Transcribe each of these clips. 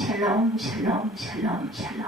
샬롬 샬롬 샬롬 샬롬.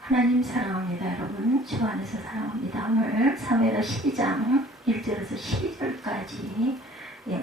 하나님 사랑합니다. 여러분 주 안에서 사랑합니다. 오늘 사무엘하 12장 1절에서 12절까지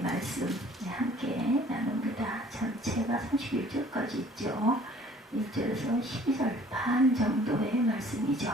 말씀 함께 나눕니다. 전체가 31절까지 있죠. 1절에서 12절 반 정도의 말씀이죠.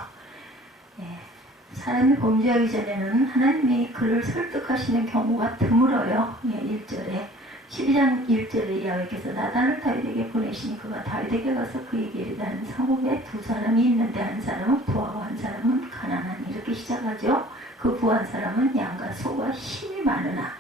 사람이 범죄하기 전에는 하나님이 그를 설득하시는 경우가 드물어요. 1절에 12장 1절에 야훼께서 나단을 다윗에게 보내시니 그가 다윗에게 가서 그에게 이르되 한 성읍에 두 사람이 있는데 한 사람은 부하고 한 사람은 가난하니 이렇게 시작하죠. 그 부한 사람은 양과 소가 힘이 많으나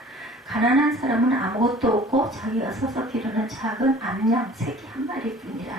가난한 사람은 아무것도 없고 자기가 서서 기르는 작은 암양 새끼 한 마리뿐이라.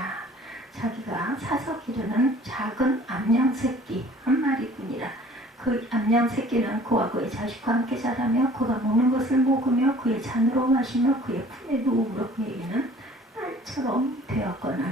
자기가 사서 기르는 작은 암양 새끼 한 마리뿐이라. 그 암양 새끼는 그와 그의 자식과 함께 자라며 그가 먹는 것을 먹으며 그의 잔으로 마시며 그의 품에 누움으로 그에게는 딸처럼 되었거늘.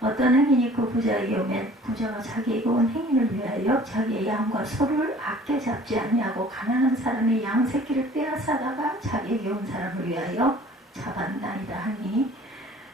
어떤 행인이 그 부자에게 오면 부자가 자기에게 온 행인을 위하여 자기의 양과 소를 아껴 잡지 아니하고 가난한 사람의 양 새끼를 빼앗아다가 자기에게 온 사람을 위하여 잡았나이다 하니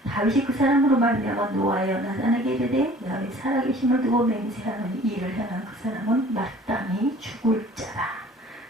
다윗이 그 사람으로 말미암아 노하여 나단에게 이르되 야훼 살아계심을 두고 맹세하는 이 일을 행한 그 사람은 마땅히 죽을 자라.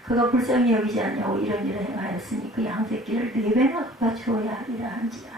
그가 불쌍히 여기지 않냐고 이런 일을 행하였으니 그 양새끼를 4배나 갚아주어야 하리라 한지라.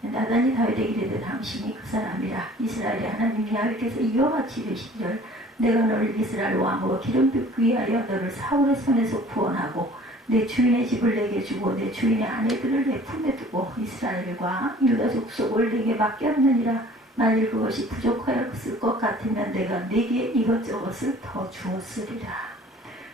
나단이 다윗에게 이르되 당신이 그 사람이라. 이스라엘의 하나님 야훼께서 이와 같이 이르시기를 내가 너를 이스라엘 왕으로 기름 붓기 위하여 너를 사울의 손에서 구원하고 내 주인의 집을 내게 주고 내 주인의 아내들을 내 품에 두고 이스라엘과 유다 족속을 내게 맡겼느니라. 만일 그것이 부족하였을 것 같으면 내가 네게 이것저것을 더 주었으리라.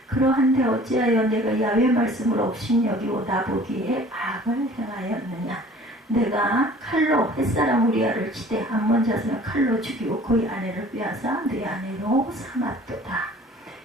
그러한데 어찌하여 내가 야훼 말씀을 업신여기고 나보기에 악을 행하였느냐. 내가 칼로 햇사람 우리아를 치되 암몬 자손을 칼로 죽이고 그의 아내를 빼앗아 내 아내로 삼았도다.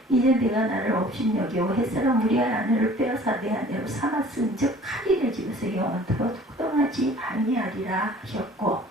이제 내가 나를 업신여기고 햇사람 우리아의 아내를 빼앗아 내 아내로 삼았은즉 칼이 내 집에서 영원토록 떠나지 아니하리라 하셨고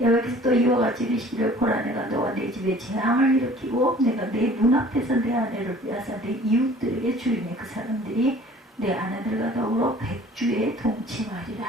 여호와께서 또 이와 같이 이르시기를 보라 내가 너와 내 집에 재앙을 일으키고 내가 내 눈앞에서 내 아내를 빼앗아 내 이웃들에게 주리니 그 사람들이 내 아내들과 더불어 백주에 동침하리라.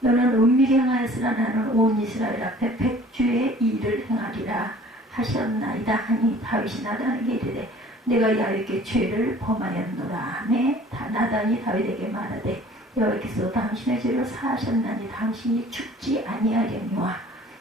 너는 은밀히 행하였으나 나는 온 이스라엘 앞에 백주의 일을 행하리라 하셨나이다 하니 다윗이 나단에게 이르되 내가 야훼께 죄를 범하였노라 하매 나단이 다윗에게 말하되 여호와께서 당신의 죄를 사하셨나니 당신이 죽지 아니하려니와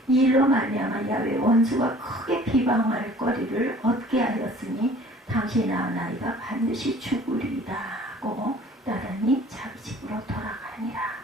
이 일로 말미암아 야훼 원수가 크게 비방할 거리를 얻게 하였으니 당신이 낳은 아이가 반드시 죽으리이다 하고 나단이 자기 집으로 돌아가니라.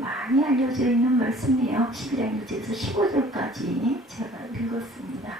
많이 알려져 있는 말씀이에요. 12장 1절에서 15절까지 제가 읽었습니다.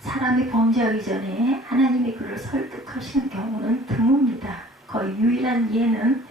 사람이 범죄하기 전에 하나님이 그를 설득하시는 경우는 드뭅니다. 거의 유일한 예는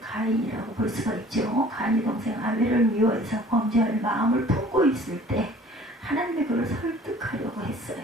가인이라고 볼 수가 있죠. 가인의 동생 아벨을 미워해서 범죄할 마음을 품고 있을 때 하나님이 그를 설득하려고 했어요.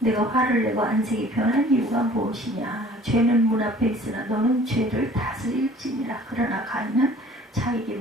내가 화를 내고 안색이 변한 이유가 무엇이냐. 죄는 문 앞에 있으나 너는 죄를 다스릴지니라. 그러나 가인은 자기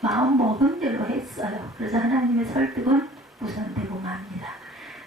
마음 먹은 대로 했어요. 그래서 하나님의 설득은 무산되고 맙니다.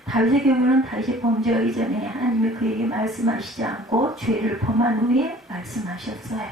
다윗의 경우는 다윗이 범죄하기 전에 하나님이 그에게 말씀하시지 않고 죄를 범한 후에 말씀하셨어요.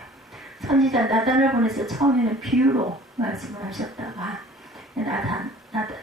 선지자 나단을 보내서 처음에는 비유로 말씀을 하셨다가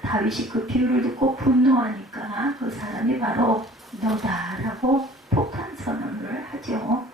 다윗이 그 비유를 듣고 분노하니까 그 사람이 바로 너다라고 폭탄 선언을 하죠.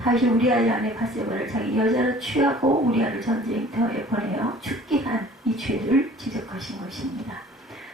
다윗이 우리아의 아내 바세바를 자기 여자로 취하고 우리아를 전쟁터에 보내어 죽게 한 이 죄를 지적하신 것입니다.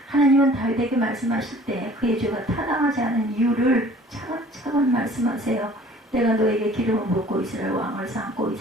하나님은 다윗에게 말씀하실 때 그의 죄가 타당하지 않은 이유를 차근차근 말씀하세요. 내가 너에게 기름을 붓고 이스라엘 왕을 삼고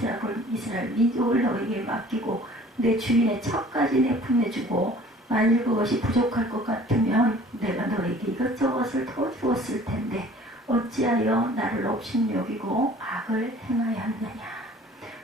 이스라엘 민족을 너에게 맡기고 내 주인의 첩까지 내 품에 주고 만일 그것이 부족할 것 같으면 내가 너에게 이것저것을 더 주었을 텐데 어찌하여 나를 업신여기고 악을 행하였느냐.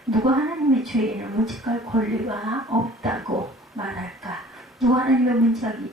누가 하나님의 죄인을 문책할 권리가 없다고 말할까? 누가 하나님의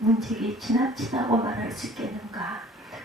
문책이 지나치다고 말할 수 있겠는가?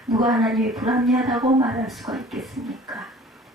누가 하나님이 불합리하다고 말할 수가 있겠습니까?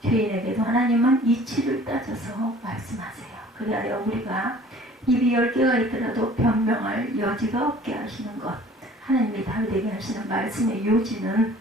죄인에게도 하나님은 이치를 따져서 말씀하세요. 그리하여 우리가 입이 10개가 있더라도 변명할 여지가 없게 하시는 것. 하나님이 다윗에게 하시는 말씀의 요지는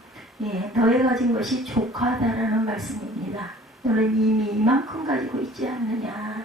너의 가진 것이 족하다라는 말씀입니다. 너는 이미 이만큼 가지고 있지 않느냐.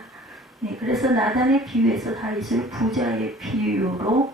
네, 그래서 나단의 비유에서 다윗을 부자의 비유로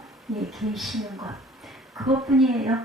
계시는 것. 그것뿐이에요.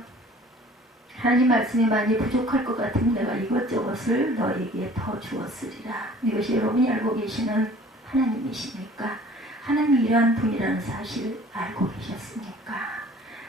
하나님 말씀이 많이 부족할 것 같으면 내가 이것저것을 너에게 더 주었으리라. 이것이 여러분이 알고 계시는 하나님이십니까? 하나님이 이러한 분이라는 사실 알고 계셨습니까?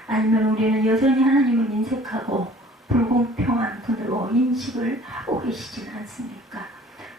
아니면 우리는 여전히 하나님은 인색하고 불공평한 분으로 인식을 하고 계시지는 않습니까?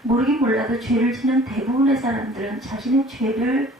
모르긴 몰라도 죄를 지는 대부분의 사람들은 자신의 죄를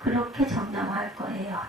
그렇게 정당화할 거예요.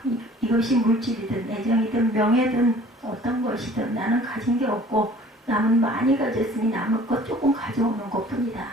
이것이 물질이든 애정이든 명예든 어떤 것이든 나는 가진 게 없고 남은 많이 가졌으니 남을 것 조금 가져오는 것뿐이다.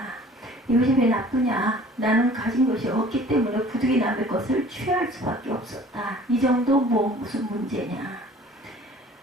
이것이 왜 나쁘냐? 나는 가진 것이 없기 때문에 부득이 남의 것을 취할 수밖에 없었다. 이 정도 무슨 문제냐?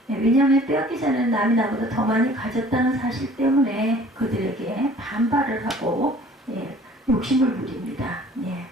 왜냐하면 빼앗기 전에는 남이 나보다 더 많이 가졌다는 사실 때문에 그들에게 반발을 하고 욕심을 부립니다.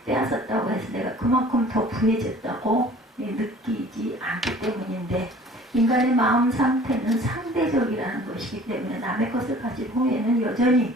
빼앗았다고 해서 내가 그만큼 더 부해졌다고 느끼지 않기 때문인데 인간의 마음 상태는 상대적이라는 것이기 때문에 남의 것을 가진 후에는 여전히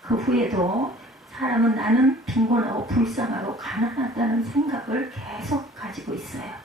그 후에도 사람은 나는 빈곤하고 불쌍하고 가난하다는 생각을 계속 가지고 있어요.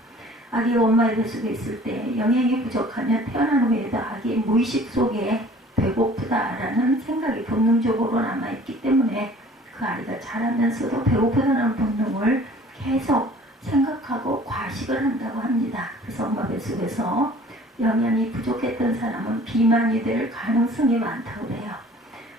아기가 엄마의 뱃속에 있을 때 영양이 부족하면 태어난 후에도 아기의 무의식 속에 배고프다라는 생각이 본능적으로 남아있기 때문에 그 아이가 자라면서도 배고프다는 본능을 계속 생각하고 과식을 한다고 합니다. 그래서 엄마 뱃속에서 영양이 부족했던 사람은 비만이 될 가능성이 많다고 그래요.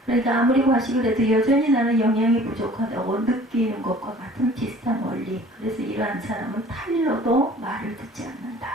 그러니까 아무리 과식을 해도 여전히 나는 영양이 부족하다고 느끼는 것과 같은 비슷한 원리. 그래서 이러한 사람은 타일러도 말을 듣지 않는다.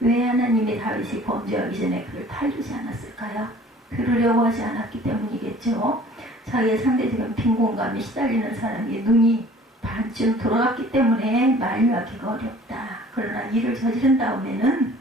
왜 하나님이 다윗이 범죄하기 전에 그를 타이르지 않았을까요? 그러려고 하지 않았기 때문이겠죠. 자기의 상대적인 빈곤감에 시달리는 사람이 눈이 반쯤 돌아갔기 때문에 만류하기가 어렵다. 그러나 이를 저지른 다음에는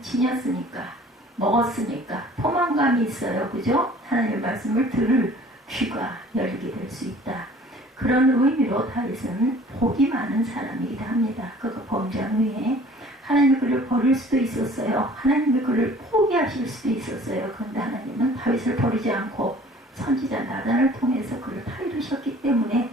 지녔으니까 먹었으니까 포만감이 있어요. 그죠? 하나님의 말씀을 들을 귀가 열리게 될 수 있다. 그런 의미로 다윗은 복이 많은 사람이기도 합니다. 그가 범죄한 후에 하나님이 그를 버릴 수도 있었어요. 하나님이 그를 포기하실 수도 있었어요. 그런데 하나님은 다윗을 버리지 않고 선지자 나단을 통해서 그를 타이르셨기 때문에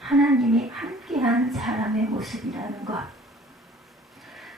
하나님이 함께한 사람의 모습이라는 것.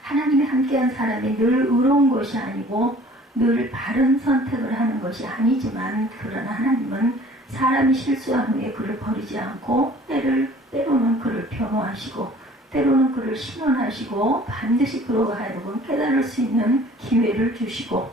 하나님이 함께한 사람이 늘 의로운 것이 아니고 늘 바른 선택을 하는 것이 아니지만 그러나 하나님은 사람이 실수한 후에 그를 버리지 않고 때로는 그를 변호하시고 때로는 그를 신원하시고 반드시 그로 하여금 깨달을 수 있는 기회를 주시고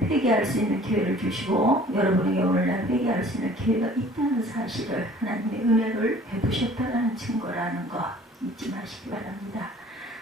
회개할 수 있는 기회를 주시고 여러분에게 오늘날 회개할 수 있는 기회가 있다는 사실을 하나님의 은혜를 베푸셨다는 증거라는 거 잊지 마시기 바랍니다.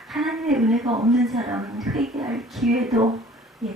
하나님의 은혜가 없는 사람은 회개할 기회도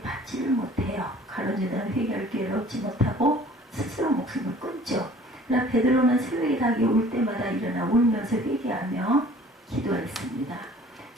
받지를 못해요. 가론유다는 회개할 기회를 얻지 못하고 스스로 목숨을 끊죠. 그러나 베드로는 새벽에 닭이 울 때마다 일어나 울면서 회개하며 기도했습니다.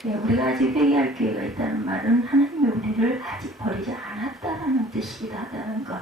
우리가 아직 회개할 기회가 있다는 말은 하나님이 우리를 아직 버리지 않았다라는 뜻이기도 하다는 것.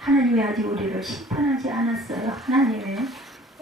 하나님이 아직 우리를 심판하지 않았어요. 하나님이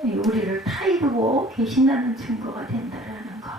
우리를 타이르고 계신다는 증거가 된다라는 것.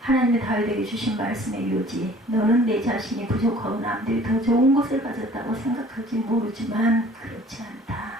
하나님이 다윗에게 주신 말씀의 요지. 너는 내 자신이 부족하고 남들이 더 좋은 것을 가졌다고 생각할지 모르지만 그렇지 않다.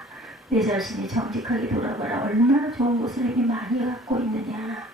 내 자신이 정직하게 돌아봐라. 얼마나 좋은 것을 이미 많이 갖고 있느냐.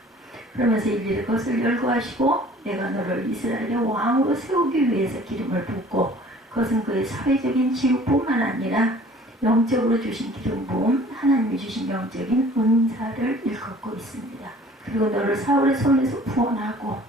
그러면서 일일이 그것을 열거하시고 내가 너를 이스라엘의 왕으로 세우기 위해서 기름을 붓고 그것은 그의 사회적인 지위뿐만 아니라 영적으로 주신 기름 부음, 하나님이 주신 영적인 은사를 일컫고 있습니다. 그리고 너를 사울의 손에서 구원하고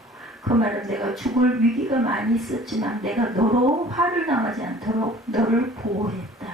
그 말은 내가 죽을 위기가 많이 있었지만 내가 너로 화를 당하지 않도록 너를 보호했다.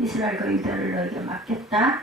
이스라엘과 유다를 너에게 맡겼다.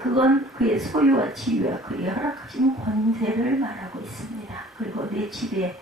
그건 그의 소유와 지위와 그의 허락하신 권세를 말하고 있습니다. 그리고 내 집에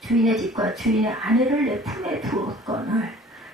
주인의 집과 주인의 아내를 내 품에 두었거늘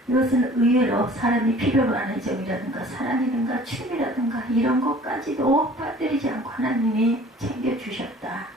이것은 의외로 사람이 필요로 하는 점이라든가 사랑이든가 취미라든가 이런 것까지도 빠뜨리지 않고 하나님이 챙겨주셨다.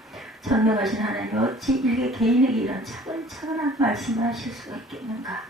전능하신 하나님 어찌 일개 개인에게 이런 차근차근한 말씀을 하실 수가 있겠는가.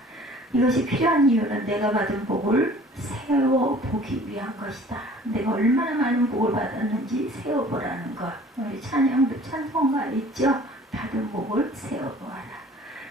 이것이 필요한 이유는 내가 받은 복을 세워보기 위한 것이다. 내가 얼마나 많은 복을 받았는지 세워보라는 것. 우리 찬양도 찬송가에 있죠. 받은 복을 세워보아라.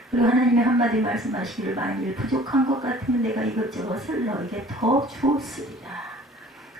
그리고 하나님이 한마디 말씀하시기를 만일 부족한 것 같으면 내가 이것저것을 너에게 더 주었으리라.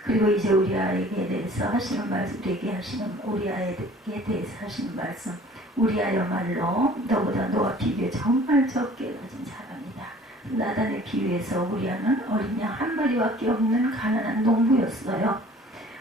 그리고 이제 우리 아이에게 대해서 하시는 말씀, 우리에게 하시는, 우리 아이에게 대해서 하시는 말씀. 우리 아이야말로 너보다 너와 비교해 정말 적게 가진 사람이다. 나단의 비유에서 우리아는 어린 양 한 마리밖에 없는 가난한 농부였어요.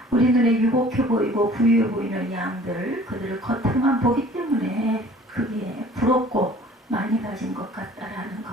우리 눈에 유복해 보이고 부유해 보이는 양들, 그들을 겉으로만 보기 때문에 그게 부럽고 많이 가진 것 같다라는 것.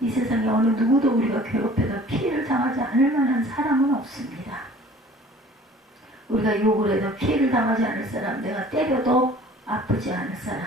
이 세상에 어느 누구도 우리가 괴롭혀도 피해를 당하지 않을 만한 사람은 없습니다. 우리가 욕을 해도 피해를 당하지 않을 사람, 내가 때려도 아프지 않을 사람,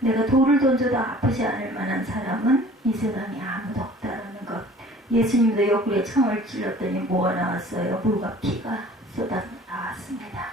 내가 돌을 던져도 아프지 않을 만한 사람은 이 세상에 아무도 없다라는 것. 예수님도 옆구리에 창을 찔렀더니 뭐가 나왔어요? 물과 피가 쏟아 나왔습니다.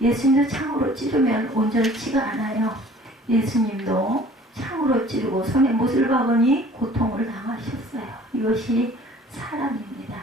예수님도 창으로 찌르면 온전치가 않아요. 예수님도 창으로 찌르고 손에 못을 박으니 고통을 당하셨어요. 이것이 사람입니다.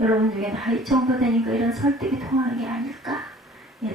여러분 중에 나이 정도 되니까 이런 설득이 통하는 게 아닐까?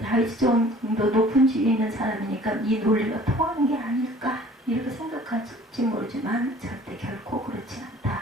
나이 정도 높은 지위에 있는 사람이니까 이 논리가 통하는 게 아닐까? 이렇게 생각할지 모르지만 절대 결코 그렇지 않다.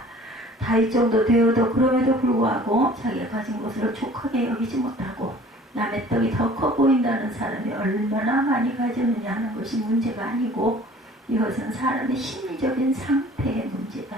나이 정도 되어도 그럼에도 불구하고 자기가 가진 것을 족하게 여기지 못하고 남의 떡이 더 커 보인다는 사람이 얼마나 많이 가졌느냐 하는 것이 문제가 아니고 이것은 사람의 심리적인 상태의 문제다.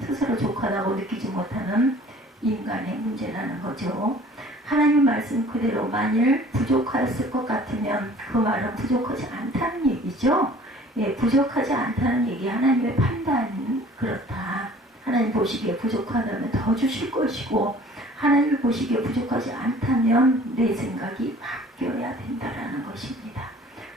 스스로 족하다고 느끼지 못하는 인간의 문제라는 거죠. 하나님 말씀 그대로 만일 부족하였을 것 같으면 그 말은 부족하지 않다는 얘기죠. 예, 부족하지 않다는 얘기, 하나님의 판단은 그렇다. 하나님 보시기에 부족하다면 더 주실 것이고 하나님 보시기에 부족하지 않다면 내 생각이 바뀌어야 된다라는 것입니다.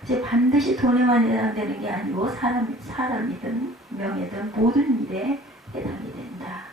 이제 반드시 돈에만 해당되는 게 아니고 사람이든 명예든 모든 일에 해당이 된다.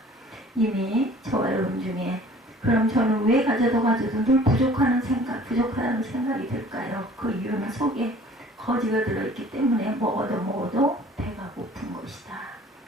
이미 저와 여러분 중에 그럼 저는 왜 가져도 늘 부족하다는 생각이 들까요? 그 이유는 속에 거지가 들어있기 때문에 먹어도 배가 고픈 것이다.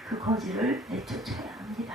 그 거지를 내쫓아야 합니다.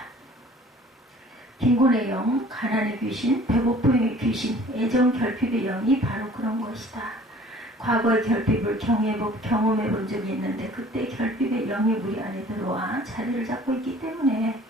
빈곤의 영, 가난의 귀신, 배고픔의 귀신, 애정 결핍의 영이 바로 그런 것이다. 과거의 결핍을 경험해 본 적이 있는데 그때 결핍의 영이 우리 안에 들어와 자리를 잡고 있기 때문에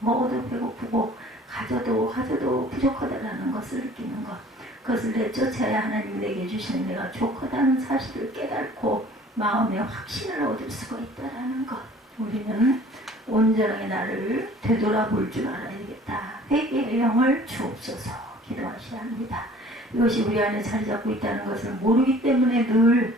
먹어도 배고프고 가져도 부족하다라는 것을 느끼는 것. 그것을 내쫓아야 하나님이 내게 주시는 내가 족하다는 사실을 깨닫고 마음의 확신을 얻을 수가 있다라는 것. 우리는 온전하게 나를 되돌아볼 줄 알아야 되겠다. 회개의 영을 주옵소서 기도하셔야 합니다. 이것이 우리 안에 자리 잡고 있다는 것을 모르기 때문에 늘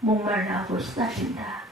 목말라하고 시달린다.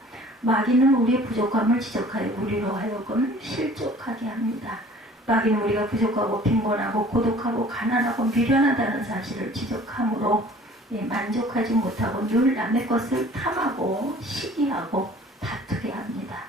마귀는 우리의 부족함을 지적하여 우리로 하여금 실족하게 합니다. 마귀는 우리가 부족하고 빈곤하고 고독하고 가난하고 미련하다는 사실을 지적함으로 만족하지 못하고 늘 남의 것을 탐하고 시기하고 다투게 합니다.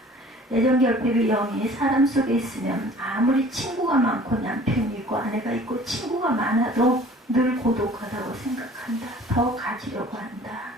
애정결핍의 영이 사람 속에 있으면 아무리 친구가 많고 남편이 있고 아내가 있고 친구가 많아도 늘 고독하다고 생각한다. 더 가지려고 한다.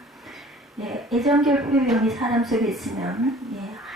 애정결핍의 영이 사람 속에 있으면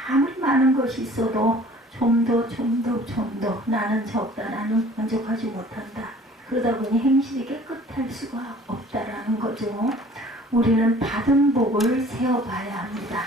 아무리 많은 것이 있어도 좀 더 나는 적다. 나는 만족하지 못한다. 그러다 보니 행실이 깨끗할 수가 없다라는 거죠. 우리는 받은 복을 세어봐야 합니다.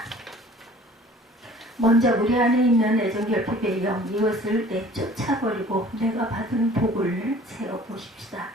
먼저 우리 안에 있는 애정결핍의 영, 이것을 내쫓아버리고 내가 받은 복을 세어보십시다.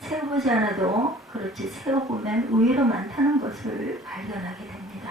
세어보지 않아도 그렇지 세어보면 의외로 많다는 것을 발견하게 됩니다.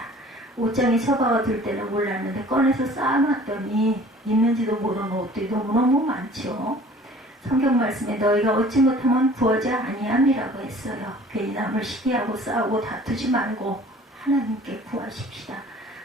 옷장에 처박아 둘 때는 몰랐는데 꺼내서 쌓아놨더니 있는지도 모르는 옷들이 너무너무 많죠. 성경 말씀에 너희가 얻지 못하면 구하지 아니함이라고 했어요. 괜히 남을 시기하고 싸우고 다투지 말고 하나님께 구하십시다.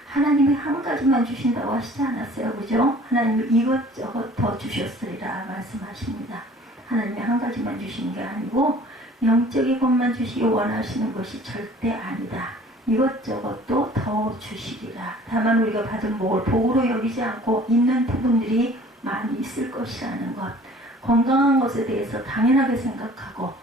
하나님이 한 가지만 주신다고 하시지 않았어요. 그죠? 하나님이 이것저것 더 주셨으리라 말씀하십니다. 하나님이 한 가지만 주시는 게 아니고 영적인 것만 주시기 원하시는 것이 절대 아니다. 이것저것도 더 주시리라. 다만 우리가 받은 복을 복으로 여기지 않고 있는 부분들이 많이 있을 것이라는 것. 건강한 것에 대해서 당연하게 생각하고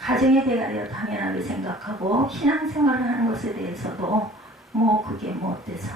가정에 대하여 당연하게 생각하고 신앙생활을 하는 것에 대해서도 그게 어때서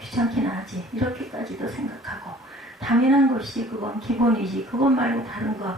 귀찮긴 하지 이렇게까지도 생각하고 당연한 것이 그건 기본이지 그것 말고 다른 것.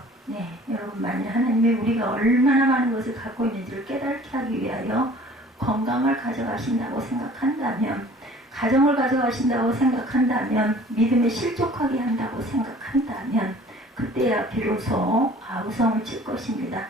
여러분 만일 하나님이 우리가 얼마나 많은 것을 갖고 있는지를 깨닫게 하기 위하여 건강을 가져가신다고 생각한다면 가정을 가져가신다고 생각한다면 믿음에 실족하게 한다고 생각한다면 그때야 비로소 아우성을 칠 것입니다.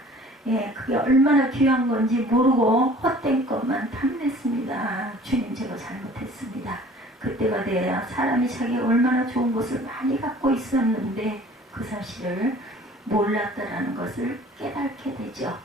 예, 그게 얼마나 귀한 건지 모르고 헛된 것만 탐냈습니다. 주님, 제가 잘못했습니다. 그때가 돼야 사람이 자기가 얼마나 좋은 것을 많이 갖고 있었는데 그 사실을 몰랐다라는 것을 깨닫게 되죠.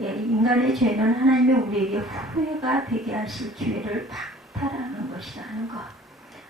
예, 인간의 죄는 하나님의 우리에게 후회가 되게 하실 기회를 박탈하는 것이라는 것.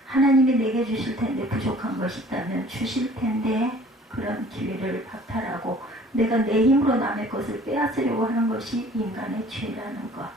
하나님이 내게 주실 텐데 부족한 것이 있다면 주실 텐데 그런 기회를 박탈하고 내가 내 힘으로 남의 것을 빼앗으려고 하는 것이 인간의 죄라는 것.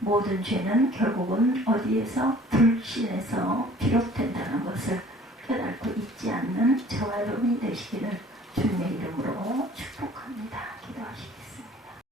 모든 죄는 결국은 어디에서? 불신에서 비롯된다는 것을 깨닫고 잊지 않는 저와 여러분이 되시기를 주님의 이름으로 축복합니다.